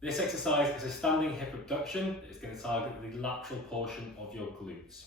This exercise is a standing hip abduction. It's going to target the lateral portion of your glutes.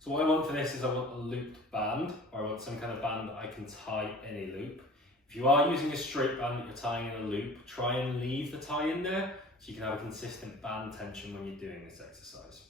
So what I want for this is I want a looped band, or I want some kind of band that I can tie in a loop. If you are using a straight band that you're tying in a loop, try and leave the tie in there so you can have a consistent band tension when you're doing this exercise.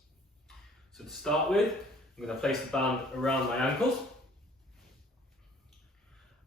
So to start with, I'm going to place the band around my ankles.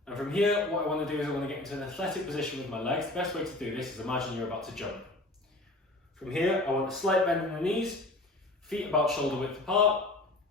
And from here, what I want to do is I want to get into an athletic position with my legs. The best way to do this is imagine you're about to jump. From here, I want a slight bend in the knees, feet about shoulder width apart.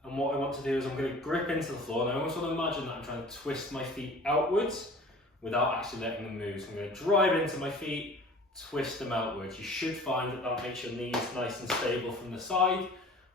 And what I want to do is I'm going to grip into the floor, and I almost want to imagine that I'm trying to twist my feet outwards without actually letting them move. So I'm going to drive into my feet, twist them outwards. You should find that that makes your knees nice and stable from the side,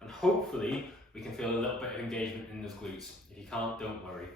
and hopefully we can feel a little bit of engagement in those glutes. If you can't, don't worry.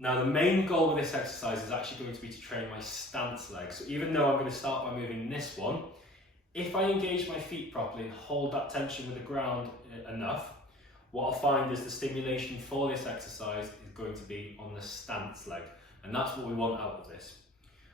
Now the main goal with this exercise is actually going to be to train my stance leg. So even though I'm going to start by moving this one, if I engage my feet properly and hold that tension with the ground enough, what I'll find is the stimulation for this exercise is going to be on the stance leg. And that's what we want out of this.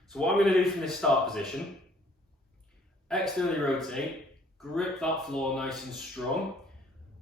So what I'm going to do from this start position, externally rotate, grip that floor nice and strong.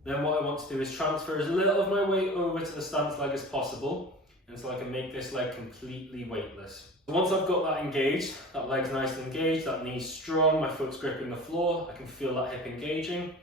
Then what I want to do is transfer as little of my weight over to the stance leg as possible until I can make this leg completely weightless. So once I've got that engaged, that leg's nice and engaged, that knee's strong, my foot's gripping the floor, I can feel that hip engaging,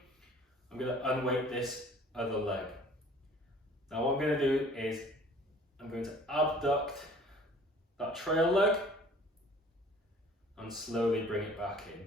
I'm going to unweight this other leg. Now what I'm going to do is I'm going to abduct that trail leg and slowly bring it back in.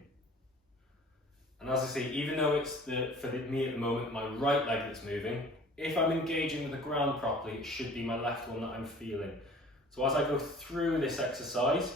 And as I say, even though it's for me at the moment, my right leg that's moving, if I'm engaging with the ground properly, it should be my left one that I'm feeling. So as I go through this exercise,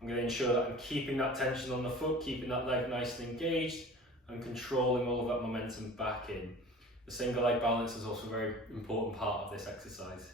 I'm going to ensure that I'm keeping that tension on the foot, keeping that leg nice and engaged, and controlling all of that momentum back in. The single leg balance is also a very important part of this exercise.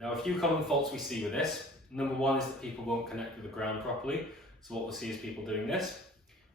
Now, a few common faults we see with this. Number one is that people won't connect with the ground properly. So what we'll see is people doing this.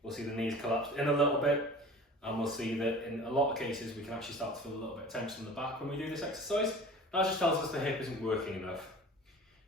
We'll see the knees collapse in a little bit, and we'll see that in a lot of cases we can actually start to feel a little bit of tension in the back when we do this exercise. That just tells us the hip isn't working enough.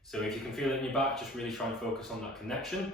So if you can feel it in your back, just really try and focus on that connection,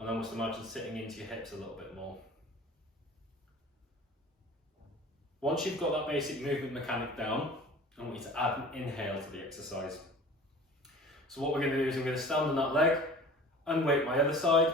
and almost imagine sitting into your hips a little bit more. Once you've got that basic movement mechanic down, I want you to add an inhale to the exercise. So what we're going to do is I'm going to stand on that leg, unweight my other side,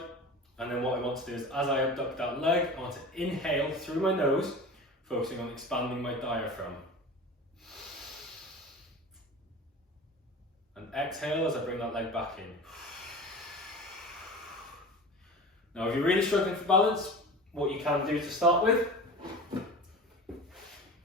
and then what I want to do is as I abduct that leg, I want to inhale through my nose, focusing on expanding my diaphragm. And exhale as I bring that leg back in. Now if you're really struggling for balance, what you can do to start with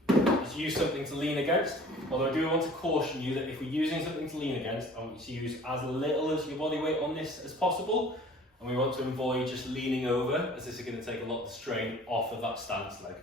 is use something to lean against. Although I do want to caution you that if we're using something to lean against, I want you to use as little as your body weight on this as possible. And we want to avoid just leaning over, as this is going to take a lot of strain off of that stance leg.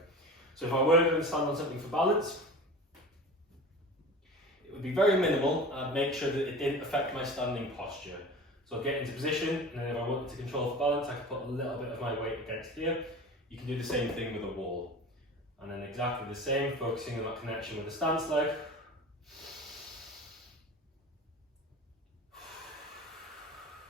So if I were going to stand on something for balance, it would be very minimal, and I'd make sure that it didn't affect my standing posture. So I'll get into position, and then if I wanted to control for balance, I could put a little bit of my weight against here. You can do the same thing with a wall. And then exactly the same, focusing on that connection with the stance leg.